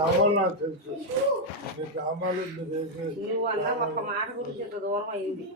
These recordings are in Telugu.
డ్రామాలు నాకు తెలుసు. మీ డ్రామాలు నువ్వు అన్న ఒక్క మాట గురించి ఇంత దూరం అయింది.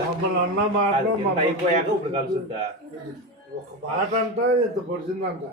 మమ్మల్ని అన్న మాటలు అయిపోయాక ఇప్పుడు కలుసుద్దా ఒక మాట అంటే ఇంత పొడిచిందంట.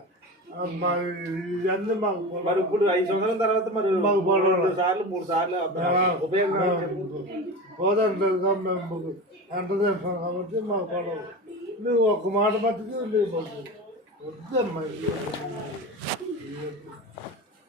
ఇవన్నీ మాకు మరి ఇప్పుడు 5 సంవత్సరాల తర్వాత మరి మాకు 2 సార్లు 3 సార్లు ఉపయోగం పోదంటేగా మేము ఎంత చేస్తాం కాబట్టి మాకు పడవు. నువ్వు ఒక్క మాట మట్టుకు నీకు వద్దమ్మా.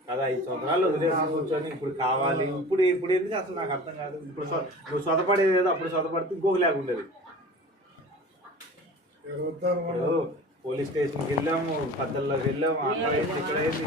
కదా 5 సంవత్సరాలు వదిలేసి కూర్చొని ఇప్పుడు కావాలి ఇప్పుడు ఇప్పుడు ఎందుకు అసలు నాకు అర్థం కాదు. ఇప్పుడు నువ్వు సొతపడేది ఏదో అప్పుడు సొతపడితే ఇంకొక లేకుండేది. పోలీస్ స్టేషన్కి వెళ్ళాము, పద్దల్లోకి వెళ్ళాము, అక్కడ ఏంటి ఇక్కడ ఏంటి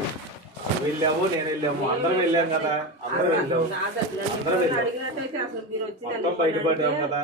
వెళ్ళాము, నేను వెళ్ళాము, అందరం వెళ్ళాము కదా, అందరం వెళ్ళాము మొత్తం బయటపడ్డాము కదా.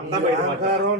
అంతా బయటపడ్డాము.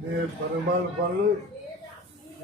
నీ పరిమాణ పనులు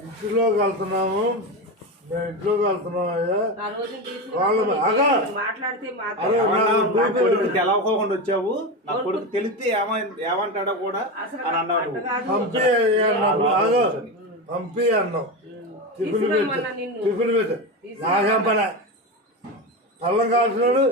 ఇంట్లోకి వెళ్తున్నాము, మేము ఇంట్లోకి వెళ్తున్నామయ్యా. వాళ్ళు తెలవకోకుండా వచ్చావు, నా కొడుకు తెలిస్తే ఏమంటాడో కూడా అని అన్నావు. పంపి అన్నావు. టిఫిన్ పెట్టు నాకేం పని. పళ్ళం కాల్చినాడు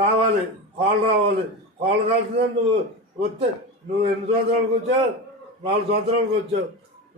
రావాలి, కాళ్ళు రావాలి. కాళ్ళు కాల్చిన నువ్వు వస్తే నువ్వు ఎన్ని సంవత్సరాలకు వచ్చావు? 4 సంవత్సరాలకు వచ్చావు.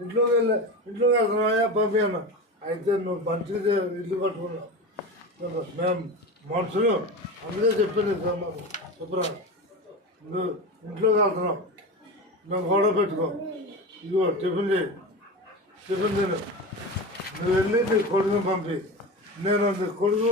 ఇంట్లోకి వెళ్తున్నావా? పంపి అన్నావు. అయితే నువ్వు మంచిగా ఇల్లు కట్టుకున్నావు. మేము మనుషులు అందుకే చెప్పింది శుభ్రా. నువ్వు ఇంట్లోకి వెళ్తున్నావు, మేము గొడవ పెట్టుకో. ఇదిగో టిఫిన్ చేయి, టిఫిన్ తిను. నువ్వు వెళ్ళి నీ కొడుకుని పంపి. నేను నీ కొడుకు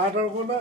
మాట్లాడకుండా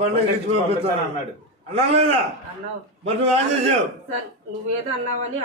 బండి ఎక్కించి పంపిస్తాను అన్నాడు. అన్నా లేదా? మరి నువ్వు ఏం చేసావు? నువ్వేదో అన్నావని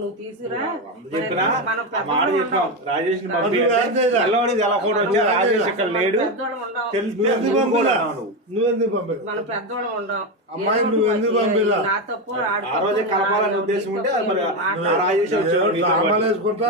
నువ్వు తీసుకురా. రాజేష్ రాజేష్ ఇక్కడ లేడు. నువ్వెందుకు పంపి? మన పెద్దోళ్ళం ఉండవు. అమ్మాయి నువ్వెందుకు పంపిలా? నా తప్పు కలపాలని ఉద్దేశం ఉంటే డ్రామాలు వేసుకుంటా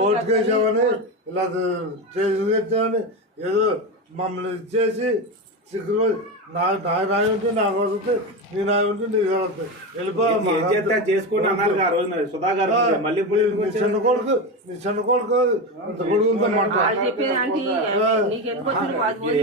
కోర్టుకు వేసామని ఇలా స్టేషన్ ఎత్తామని ఏదో మమ్మల్ని ఇచ్చేసి సిగ్గులు నాకు రాయి ఉంటే నాకు వస్తుంది, నీ రాయి ఉంటే నీకు వస్తుంది. వెళ్ళిపోవాలి చేసుకోండి అన్నారు ఆ రోజు సుధా గారు. మళ్ళీ నీ చిన్న కొడుకు ఇంత కొడుకుతో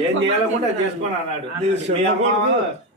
ఏం చేయాలనుకుంటే చేసుకోండి అన్నాడు.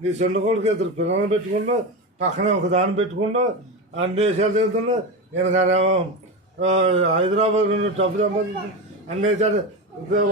నీ చిన్న కొడుకు ఇద్దరు పిల్లలు పెట్టుకున్నా, పక్కనే ఒక దాన్ని పెట్టుకున్నా, అన్ని దేశాలు తిరుగుతున్నా. నేను కాదేమో హైదరాబాద్ నుండి డబ్బు సంపాదించి అన్ని దేశాలు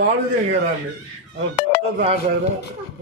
వాడు దిగారు అన్ని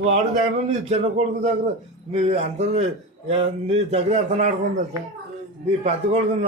వాడు దగ్గర నీ చిన్న కొడుకు దగ్గర నీ అంత నీ దగ్గర ఎంత నాడుకుంది సార్. నీ పెద్ద కొడుకుని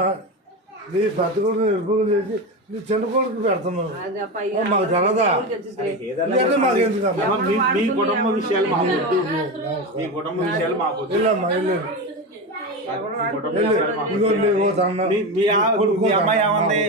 ఎరుపుని చేసి నీ చిన్న కొడుకు పెడుతున్నావు. మాకు తెలదా? మాకు ఎందుకమ్మా? మీ కుటుంబ విషయాలు మాకు వెళ్ళమ్మా వెళ్ళండి. మీ అమ్మాయి ఏమంది?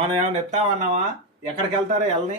మనం ఏమన్నా ఎత్తామన్నావా? ఎక్కడికి వెళ్తారో వెళ్ళని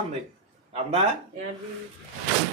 అంది. అందా?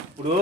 ఇప్పుడు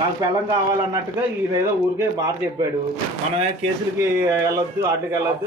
నాకు పిల్లం కావాలన్నట్టుగా ఈయన ఏదో ఊరికే మాట చెప్పాడు. మనం కేసులకి వెళ్ళొద్దు, వాటికి వెళ్ళొద్దు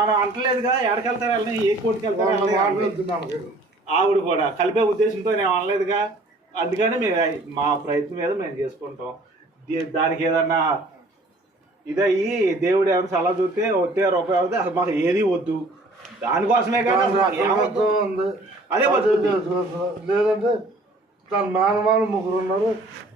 మనం అంటలేదుగా. ఎక్కడికి వెళ్తారు వెళ్ళని, ఏ కోర్టుకి వెళ్తారు ఆవిడ కూడా కలిపే ఉద్దేశంతో నేను అనలేదుగా. అందుకని మేము మా ప్రయత్నం మీద మేము చేసుకుంటాం. దానికి ఏదన్నా ఇదయ్యి దేవుడు ఏమైనా సలహా చూస్తే వచ్చే రూపాయి అవుతుంది. అసలు మాకు ఏది వద్దు, దానికోసమే కదా. అదే లేదంటే తన మేనమాలు 3 ఉన్నారు.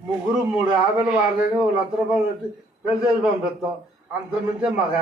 3 350 వారి దగ్గర 1,00,000 రూపాయలు పెట్టి పెళ్లి చేసి పంపిస్తాం. అంత మించే మాకు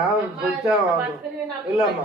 వచ్చామా? వెళ్ళమ్మా.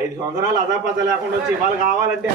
5 సంవత్సరాలు అదాపత లేకుండా వచ్చి వాళ్ళు కావాలంటే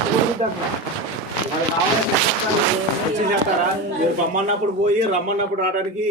వచ్చి చేస్తారా? మీరు రమ్మన్నప్పుడు పోయి రమ్మన్నప్పుడు రావడానికి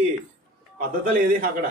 పద్ధతి లేదు అక్కడ.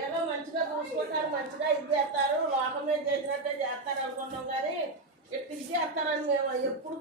ఏదో మంచిగా చూసుకుంటారు, మంచిగా ఇది చేస్తారు, లోకమే చేసినట్టే చేస్తారు అనుకున్నాం. కానీ ఎట్టి చేస్తారని మేము ఎప్పుడు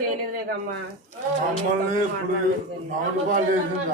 చేయలేదమ్మా. మమ్మల్ని ఇప్పుడు మామిడి పాలు వేసింది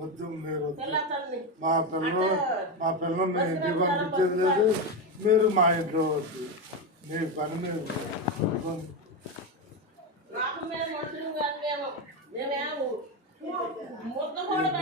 వద్దు. మీరు మా పిల్లలు మీ ఇంటికి పంపించేది లేదు, మీరు మా ఇంట్లో వద్దు. మీ పని మీరు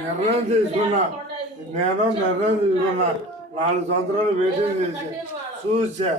నిర్ణయం తీసుకున్నా. 4 సంవత్సరాలు వెయిటింగ్ చేసి చూసా.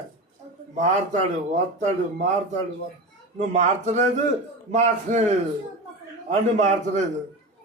మారుతాడు, వస్తాడు, మారుతాడు. నువ్వు మార్చలేదు మార్చలేదు అన్ని మార్చలేదు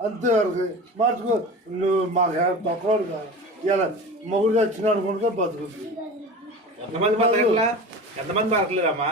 అంతేవరకు మార్చుకో. నువ్వు మాకు తొక్కడు కాదు. ఇలా మొగుడు వచ్చినాడు కొనుక బతుకుతుంది. ఎంతమంది బతకట్లా? ఎంతమంది బతకలేదమ్మా?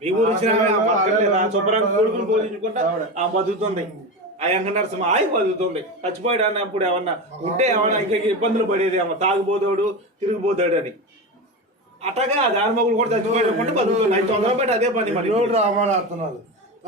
మీ ఊరు వచ్చిన బతకలేదా? శుభ్రంగా కొడుకులు పోషించుకుంటా ఆ బతుకుతుంది. ఆ వెంకట నరసింహ ఆయి బతుకుతుంది. చచ్చిపోయాడు అన్నప్పుడు ఏమన్నా ఉంటే ఏమన్నా ఇంకా ఇబ్బందులు పడేది ఏమో, తాగుపోతాడు తిరిగిపోతాడు అని. అట్టగా దాని మొగుడు కూడా చచ్చిపోయాడు బతుకుతుంది. 5 వందలు పెట్టి అదే పని. మరి రోడ్డు రామాడుతున్నారు.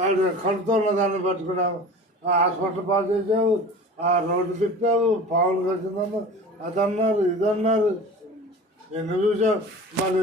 వాళ్ళు కడుపుతో ఉన్న దాన్ని పట్టుకున్నాము, హాస్పిటల్ పాలు చేసావు, ఆ రోడ్డు తిప్పావు, పావులు కలిసిందన్నారు, అదన్నారు ఇదన్నారు. ఎన్ని చూసావు. మళ్ళీ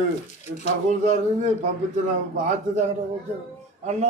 తక్కువ జరిగింది పంపించిన ఆస్తి దగ్గర వచ్చారు అన్న,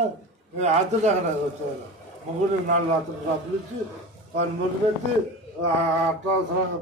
ఆస్తి దగ్గర వచ్చారు. ముగ్గురు 4 రాత్రులు డబ్బులు ఇచ్చి 10 ముళ్ళు పెట్టి అట్లా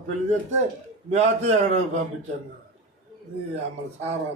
పెళ్లి చేస్తే మీ ఆస్తి దగ్గర పంపించాను. అమ్మలు సారా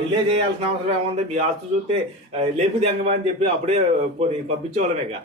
రిలే చేయాల్సిన అవసరం ఏముంది? మీ ఆస్తు చూస్తే లేపు దెంగమా అని చెప్పి అప్పుడే పోనీ పంపించేవాళ్ళమేగా.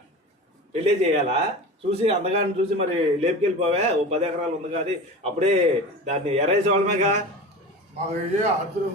రిలే చేయాలా? చూసి అందగాన్ని చూసి మరి లేపుకెళ్ళిపోవా, ఓ 10 ఎకరాలు ఉంది కానీ అప్పుడే దాన్ని ఎరేసేవాళ్ళమేగా. మాకు అతను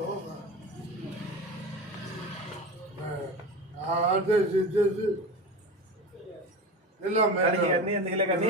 అన్నీ ఎందుకులే కానీ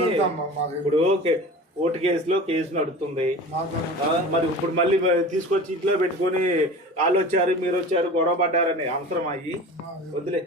ఇప్పుడు కోర్టు కేసు నడుస్తుంది. మరి ఇప్పుడు మళ్ళీ తీసుకొచ్చి ఇంట్లో పెట్టుకొని వాళ్ళు వచ్చారు మీరు వచ్చారు గొడవ పడ్డారని అవసరం అయ్యి వద్దులే,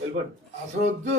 వెళ్ళిపోండి. అసలు వద్దు.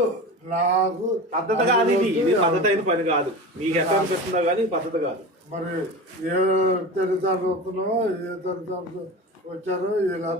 నాకు పద్ధతి కాదు ఇది పద్ధతి అయిన పని కాదు. మీకు ఎట్లా అనిపిస్తుందో కానీ పద్ధతి కాదు. మరి ఏ తల్లిదండ్రులు వస్తున్నామో ఏ తల్లిదండ్రులు వచ్చారో ఇలా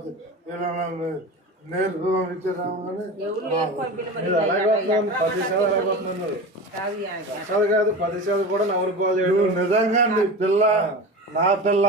నేర్పు పంపించారేమో కానీ కాదు 10 కూడా నవరు పోలేదు. నిజంగా నీ పిల్ల నా పిల్ల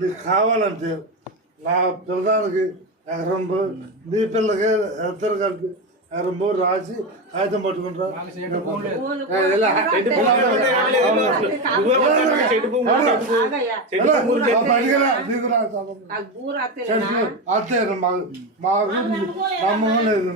నీకు కావాలంటే నా పిల్లదానికి ఎకరం నీ పిల్లకి ఇద్దరు కలిపి ఎకరం రాసి కాగితం పట్టుకుంటా. అంతే మాకు నమ్మకం లేదు.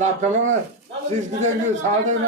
నా పిల్లని తీసుకుని సాధైన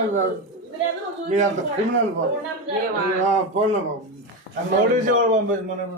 మీ అంత క్రిమినల్ పోలే బాబు. నోటీస్ ఎవరు పంపించి మనం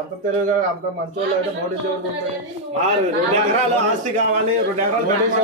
అంత తెలుగుగా అంత మంచి వాళ్ళు అయితే నోటీస్ ఎవరు పంపారు? 2 ఎకరాలు ఆస్తి కావాలి, 2 ఎకరాలు నోటీస్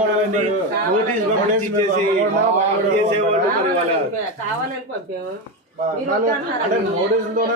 అంటే నోటీసులతోనే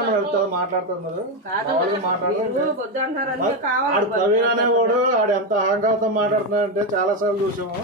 మాట్లాడుతున్నారు. ప్రవీణ్ అనేవాడు ఆడు ఎంత అహంకారంతో మాట్లాడుతున్నాడంటే చాలా సార్లు చూసాము.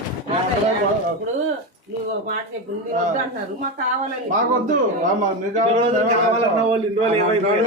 మాకొద్దు కావాలన్న వాళ్ళు ఇందువల్ల ఏమైపోయారు?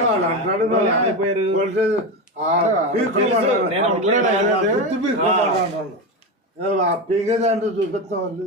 పీకేదంటూ చూపిస్తాం వాళ్ళు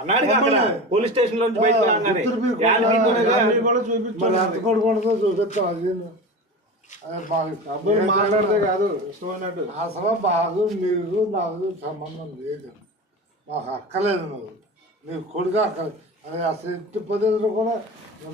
అన్నాడు పోలీస్ స్టేషన్ లో చూపించుకోవడంతో చూపిస్తాం. అది డబ్బులు మాట్లాడితే కాదు ఇష్టమైనట్టు. అసలు బాగు నీకు నాకు సంబంధం లేదు. మాకు అక్కలేదు. నువ్వు నీ కొడుకు అక్కలేదు. అది అసలు ఇంటి పద్ధతిలో కూడా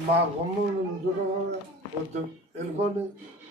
మా గుమ్మ చూడడం కూడా వద్దు, వెళ్ళిపోండి.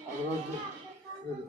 అది వద్దు. మీరు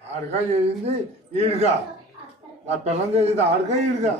ఆడిగా చేసింది ఈడుగా, నా పిల్లం చేసింది ఆడిగా ఈడుగా.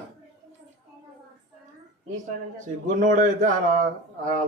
సిగ్గున్నోడు అయితే వాళ్ళ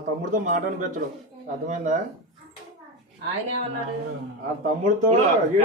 తమ్ముడితో మాట అనిపించడు. అర్థమైందా? ఆ తమ్ముడితో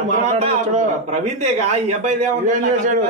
మాట్లాడచ్చు. ప్రవీణ్ ఈ అబ్బాయి ఏం చేశాడు?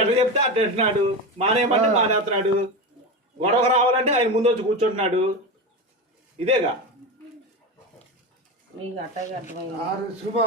ఎట్లా చెప్తే అట్లా అంటున్నాడు. మానేయమంటే మానేస్తున్నాడు. గొడవకు రావాలంటే ఆయన ముందు వచ్చి కూర్చుంటున్నాడు. ఇదేగా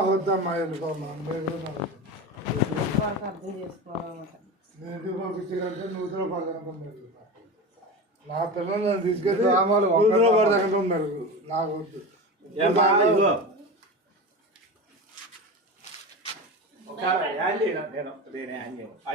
వద్దమ్మా, వెళ్ళిపోమ్మా. నూతులో పడకంటే నా పిల్లల్ని తీసుకెళ్ళి నూతులో పడకంటే ఉన్నారు. నాకు వద్దు.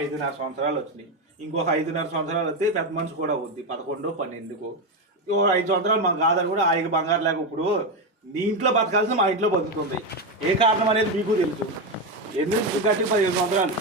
5.5 సంవత్సరాలు వచ్చినాయి. ఇంకొక 5.5 సంవత్సరాలు వస్తే పెద్ద మనిషి కూడా అవుద్ది. 11, 12. 5 సంవత్సరాలు మనకు కాదని కూడా ఆయనకి బంగారు లేక ఇప్పుడు నీ ఇంట్లో బతకాల్సిన మా ఇంట్లో బతుకుతుంది. ఏ కారణం అనేది మీకు తెలుసు. ఎందుకు గట్టి 15 సంవత్సరాలు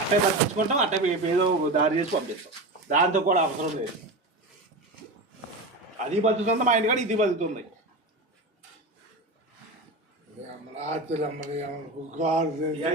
అట్టే బతికించుకుంటాం, అట్టే ఏదో దారి చేసి పంపిస్తాం. దాంతో కూడా అవసరం లేదు. అది బతుకుతుంది మా ఇంటికాడ, ఇది బతుకుతుంది. ఈ 5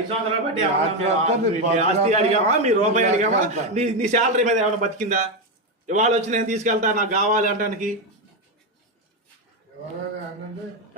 సంవత్సరాలు బట్టి ఏమన్నా మీ ఆస్తి అడిగామా, మీ రూపాయి అడిగామా, నీ శాలరీ మీద ఏమైనా బతికిందా? ఇవాళ వచ్చి నేను తీసుకెళ్తా నాకు కావాలి అంటానికి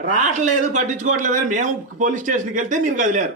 రావట్లేదు, పట్టించుకోవట్లేదు అని మేము పోలీస్ స్టేషన్కి వెళ్తే మీరు కదిలేరు.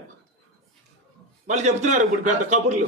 మళ్ళీ చెప్తున్నారు ఇప్పుడు పెద్ద కబుర్లు.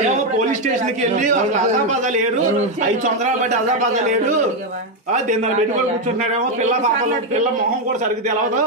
మేము పోలీస్ స్టేషన్కి వెళ్ళి అజాబాదా లేడు, 5 సంవత్సరాలు బట్టి అజాబాదా లేడు, దీని దాన్ని పెట్టుకొని కూర్చుంటున్నాడేమో, పిల్ల మొహం కూడా సరిగ్గా తెలవదు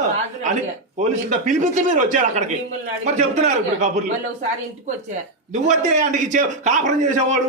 అని పోలీసులతో పిలిపిస్తే మీరు వచ్చారు అక్కడికి. మరి చెప్తున్నారు ఇప్పుడు కబుర్లు. నువ్వు వస్తే అందుకి కాపురం చేసేవాడు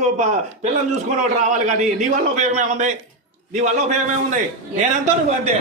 పిల్లలు చూసుకునేవాడు రావాలి, కానీ నీ వల్ల ఉపయోగం ఏముంది? నీ వల్ల ఉపయోగం ఏముంది? నేనంతా నువ్వు అంతే,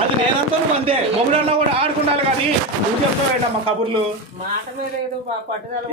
అది నేనంతా నువ్వు అంతే. మొగుడన్నా కూడా ఆడుకుంటారు, కానీ నువ్వు చెప్తావేంట మా కబుర్లు.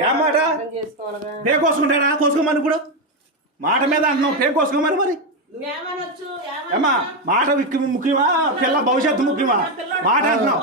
ఏం మాట? పే కోసుకుంటాడా? కోసుకోమని ఇప్పుడు మాట మీద అంటున్నావు, పే కోసుకోమని. మరి ఏమా మాట ముఖ్యమా, పిల్ల భవిష్యత్తు ముఖ్యమా? మాట అంటున్నావు,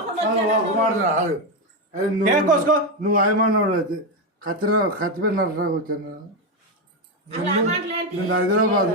పే కోసుకో. నువ్వు ఏమన్నాడు అయితే కత్తి పెట్టినట్టు వచ్చాను. నిన్ను హైదరాబాద్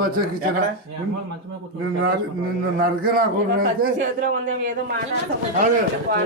బచ్చకి ఇచ్చాను, నిన్ను నరికే నా కొడుకుని అయితే,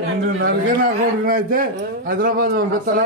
నిన్ను నరికే నా కొడుకుని అయితే హైదరాబాద్ పంపిస్తాను.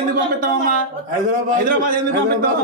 ఎందుకు పంపిస్తామమ్మా? హైదరాబాద్ ఎందుకు పంపిస్తాము?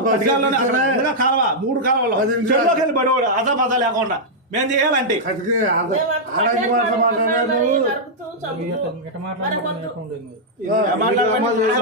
3 కాలువలు చెరువులోకి వెళ్ళి పడేవాడు అజాబాజా లేకుండా. మేము చేయాలంటే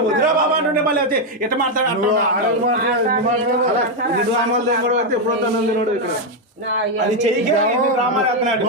వదిరా బాబా అంటుండే మళ్ళీ వచ్చి ఎట్ట మాట్లాడు. అది చెయ్యి డ్రామాలు వేస్తున్నాడు.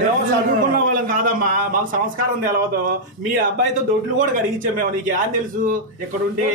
మేము చదువుకున్న వాళ్ళం కాదమ్మా, మాకు సంస్కారం తెలవదు. మీ అబ్బాయితో దొడ్లు కూడా కడిగించాం మేము. నీకు ఏం తెలుసు? ఎక్కడుంటే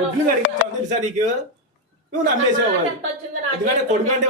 దొడ్లు కడిగించాం తెలుసా నీకు? నువ్వు నమ్మేసేవాళ్ళు. ఎందుకంటే కొడుకంటే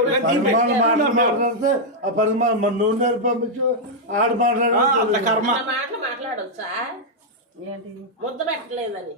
కర్మ. ముద్ద పెట్టలేదని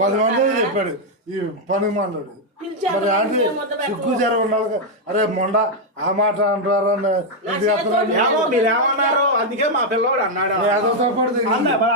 10 మంది చెప్పాడు ఈ పని మాట్లాడు. మరి ఆంటీ సిక్కు జరం ఉన్నాడు. అరే మొండ ఆ మాట అంటారు మీరేమన్నారు? అందుకే మా పిల్లవాడు అన్నాడు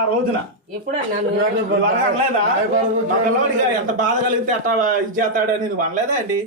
ఆ రోజున. అనలేదా మా పిల్లవాడికి ఎంత బాధ కలిగితే అట్లా ఇది చేస్తాడని నువ్వు అనలేదా అండి?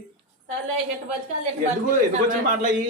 ఎందుకు వచ్చిన మాటలయ్యి?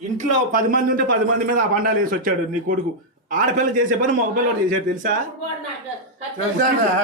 ఇంట్లో 10 మంది ఉంటే 10 మంది మీద ఆ బండాలు వేసి వచ్చాడు నీ కొడుకు. ఆడపిల్ల చేసే పని మగపిల్లవాడు చేశాడు తెలుసా?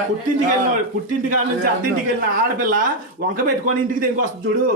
పుట్టింటి కాడ నుంచి అత్తింటికి వెళ్ళిన ఆడపిల్ల వంక పెట్టుకొని ఇంటికి దేనికి వస్తుంది చూడు.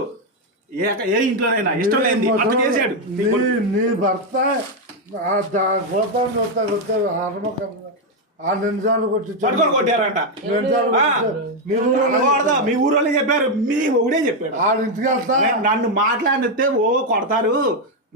ఏ ఇంట్లోనైనా ఇష్టం లేని అట్లా చేశాడు నీ భర్త. పట్టుకొని కొట్టారంట. మీ ఊరోళ్ళే చెప్పారు, మీ ఊడే చెప్పాడు. నన్ను మాట్లాడితే ఓ కొడతారు,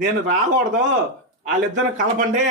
నేను రాకూడదు, వాళ్ళిద్దరు కలపండి.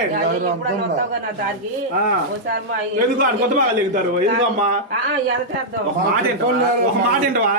ఎందుకు కొత్త బాగా లెగుతారు? ఎందుకమ్మా? ఒక మాట ఏంటవా?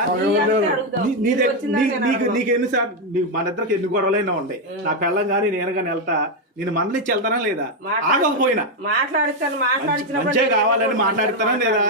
నీకు ఎన్నిసార్లు మన ఇద్దరికి ఎన్ని గొడవలైనా ఉంటాయి. నా పిల్లం కానీ నేను కానీ వెళ్తా, నేను మందలిచ్చి వెళ్తానా లేదా? ఆగకపోయినా మంచిగా కావాలని మాట్లాడతానా లేదా?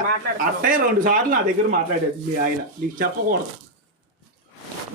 అట్టే 2 సార్లు నా దగ్గర మాట్లాడేది మీ ఆయన. నీకు చెప్పకూడదు.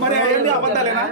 మరి అవన్నీ అబద్ధాలేనా?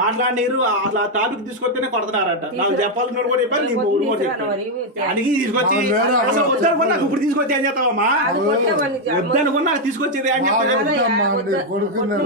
మాట్లాడినారు. అట్లా టాపిక్ తీసుకొస్తేనే కొడుతున్నారంట. నాకు చెప్పాలన్నాడు కూడా చెప్పారు, నీ మూడు కూడా చెప్పారు. దానికి తీసుకొచ్చి అసలు వద్దనుకున్నా నాకు ఇప్పుడు తీసుకొచ్చి ఏం చేస్తావమ్మా? వద్దనుకున్నా తీసుకొచ్చేది ఏం చెప్తాను?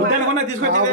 వద్దనుకున్నా తీసుకొచ్చేది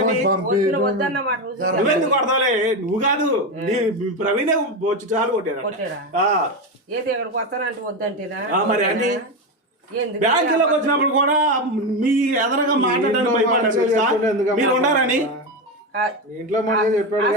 నువ్వెందుకు కొడతావులే? నువ్వు కాదు, నీ ప్రవీణే వచ్చి చాలు కొట్టాడు. మరి అన్ని బ్యాంకులోకి వచ్చినప్పుడు కూడా మీ ఎదరగా మాట్లాడడానికి భయపడ్డారు. మీరు ఉన్నారని ఇంట్లో చెప్పాడు.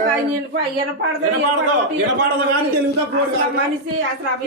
వినపడదు కానీ తెలుగు తక్కువ కాదు,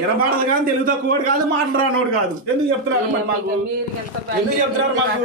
వినపడదు కానీ తెలుగు తక్కువ కాదు, మాట్లాడనోడు కాదు. ఎందుకు చెప్తున్నారు మరి మాకు? ఎందుకు చెప్తున్నారు మాకు?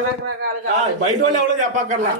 బయట వాళ్ళు ఎవరో చెప్పక్కర్లా.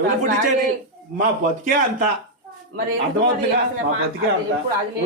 ఎవరు పుట్టించేది? మా బతికే అంత అర్థమవుతుందిగా. మా బతికే అంత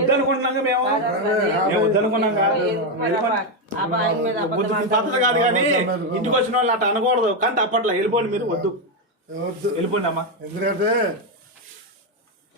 వద్దనుకుంటున్నాగా మేము వద్దనుకున్నాగా. పద్ధతి కాదు కానీ ఇంటికి వచ్చిన వాళ్ళు అట్లా అనకూడదు. కానీ తప్పట్లా వెళ్ళిపోండి, మీరు వద్దు వెళ్ళిపోండి అమ్మా. ఎందుకంటే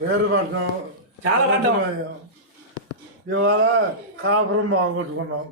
పేరు పడ్డాం, చాలా పడ్డాం. ఇవాళ కాపురం బాగొట్టుకున్నాం.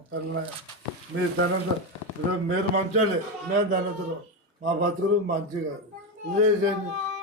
మీరు మంచోళ్ళే, మేము ధనతులు. మా బతుకులు మంచి కాదు. ఇదే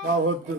మా వద్దు,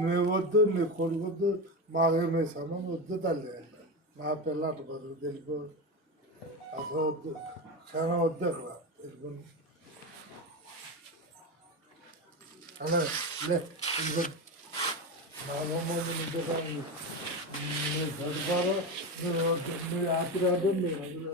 నీ వద్దు, నీ కొడుకు వద్దు, మాకు మీ సమయం వద్దు తల్లి, నా పిల్ల అటు బతుకు తెలుపు అసలు వద్దు, క్షణం వద్దు అక్కడ తెలుపుని అలా లే మా అమ్మమ్మ మీరు చదువుతారో మీరు వద్దు, మీరు ఆపి రాదు, మీరు అందులో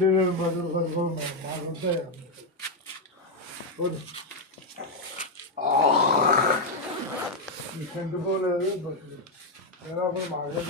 నేను మధురు కనుకోండి మాకు ఉంటాయి మీకు ఎందుకోలేదు ఎలా మాకు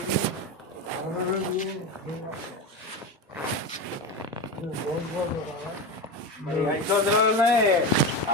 మరి 5 సంవత్సరాలనే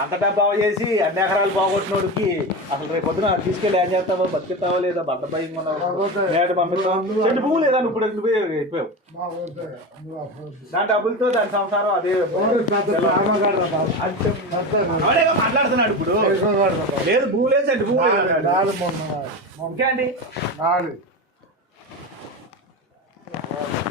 అంత డబ్బా చేసి అన్ని ఎకరాలు బాగొట్టినోడికి అసలు రేపు పొద్దున తీసుకెళ్ళి ఏం చేస్తావో బతికిస్తావో లేదా బండ భయం నేడు పంపిస్తావు చెట్టు పువ్వు లేదా ఇప్పుడు నువ్వే అయిపోయావు దాని డబ్బులతో దాని సంసారం అదే అవడేగా మాట్లాడుతున్నాడు ఇప్పుడు లేదు పువ్వు లేదు చెట్టు పువ్వు లేదు ఇంకే అండి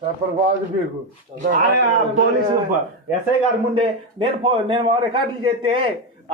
పేపర్ కాదు మీకు పోలీసు ఎస్ఐ గారి ముందే నేను రికార్డులు చేస్తే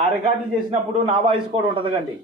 ఆ రికార్డులు చేసినప్పుడు నా వాయిస్ కూడా ఉంటది కండి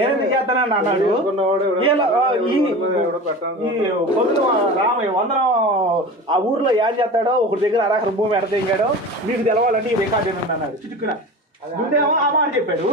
నేను చేస్తానని అన్నాడు పొద్దున రామయ్య వందనం ఆ ఊర్లో ఏం చేస్తాడో ఒకటి దగ్గర అరకరం భూమి ఎడతెంగాడో మీకు తెలవాలంటే ఈ రికార్డు ఏనండి అన్నాడు చిటుక్కున ముందేమో ఆ మాట చెప్పాడు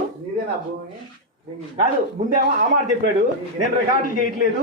కాదు ముందేమో ఆ మాట చెప్పాడు నేను రికార్డులు చేయట్లేదు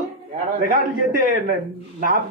రికార్డులు చేస్తే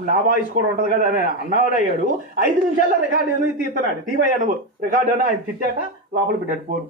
నా వాయిస్ కూడా ఉంటది కదా అని అన్నాడు అయ్యాడు 5 నిమిషాల్లో రికార్డు తీస్తున్నాడు తీవయ్యా నువ్వు రికార్డు అని ఆయన తిట్టాక లోపల పెట్టాడు ఫోన్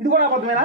ఇది కూడా అబద్ధమేనా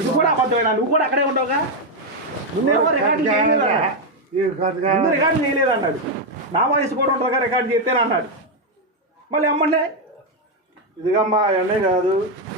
ఇది కూడా అబద్ధమేనా నువ్వు కూడా అక్కడే ఉండవుగా ముందేమో రికార్డులు చేయలేదు ముందు రికార్డులు చేయలేదు అన్నాడు నా వాయిస్ కూడా ఉంటుందిగా రికార్డు చేస్తేనే అన్నాడు మళ్ళీ అమ్మండే ఇదిగమ్మా అవన్నీ కాదు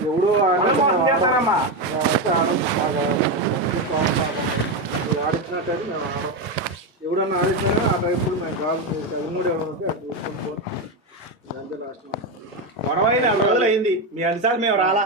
ఎవడు చేస్తారమ్మా ఆడిచ్చినట్టు మేము ఆడం ఎవడన్నా ఆడిచ్చినా ఆ టైపు మేము కాదు చదువుడు ఎవరికి అది చూసుకుంటూ అంతే లాస్ట్ గొడవ 4 రోజులు అయింది మీ అన్నిసార్లు మేము రాలా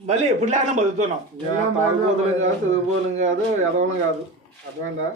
మళ్ళీ ఎప్పుడు లేకుండా బతుకుతున్నాం తాగుబోతులం కాదు చదువుబోలం కాదు ఎదవలం కాదు అర్థమైందా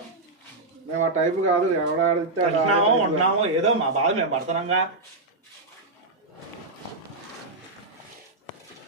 మేము ఆ టైపు కాదు ఎవడ ఆడితే ఉంటున్నాము ఏదో మా బాధ మేము పడుతున్నాంగా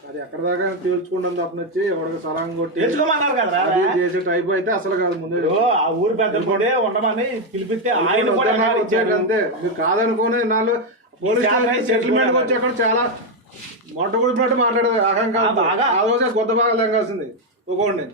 అది ఎక్కడ దాకా తీర్చుకుంటాం తప్పని వచ్చి ఎవరికి సలాం కొట్టి తెచ్చుకోమన్నారు కదా చేసే టైప్ అయితే అసలు కాదు ముందు ఆ ఊరు పెద్ద కూడా ఉండమని పిలిపిస్తే ఆయన కూడా అంతే మీరు కాదనుకోని నాలుగు పోలీస్ స్టేషన్ సెటిల్మెంట్ వచ్చి అక్కడ చాలా మొట్ట గుడిపినట్టు మాట్లాడేది అహంకారం ఆ రోజే కొత్త బాగా లెంగాల్సింది ఒక్కోండి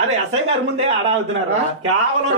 అరే ఎస్ఐ గారి ముందే ఆడాడుతున్నారు కేవలం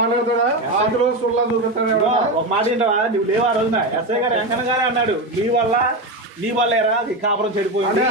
మాట్లాడతాడా అందులో సుల్లా చూపిస్తాడు ఒక మాట ఏంటవా నువ్వు లేవు ఆ రోజున ఎస్ఐ గారు వెంకన్న గారే అన్నాడు నీ వల్ల ఎరా ఈ కాపురం చెడిపోయింది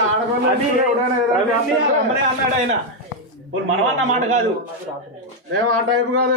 అన్నాడు ఆయన మనమన్న మాట కాదు మేము ఆ టైప్ కాదు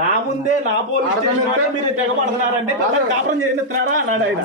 నా ముందే నా పోలీస్ స్టేషన్ మీరు తెగబడుతున్నారంటే కాపురం చేయనిస్తున్నారా అన్నాడు ఆయన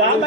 జాగ్రత్త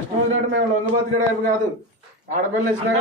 ఇష్టం వచ్చినట్టు మేము లొంగి బతికే టైప్ కాదు ఆడపిల్ల ఇచ్చినా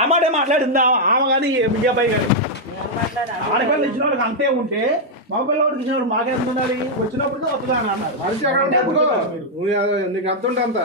ఆ మాటే మాట్లాడిందా ఆమె కానీ మీ అబ్బాయి కానీ ఆడపిల్ల ఇచ్చిన వాళ్ళకి అంతే ఉంటే మగపిల్లవాడికి ఇచ్చిన వాడు మాకేంత ఉండాలి వచ్చినప్పుడు వస్తుందా అని అన్నారు మనిషి అక్కడ నీకు అంత ఉంటే అంత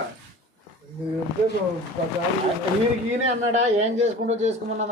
వీరికి ఈయనే అన్నాడా ఏం చేసుకుంటూ చేసుకోమన్నా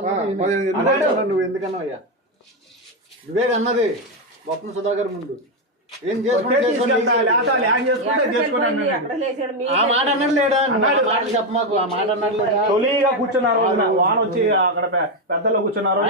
నువ్వు ఎందుకన్నా అయ్యా నువ్వే అన్నది మొత్తం సుధాకర్ ముందు ఏం ఆ మాట అన్నాడు లేడా మాట చెప్ప మాకు ఆ మాట అన్నాడు లేదా తొలిగా కూర్చున్నారు వాన వచ్చి అక్కడ పెద్దలో కూర్చున్నారు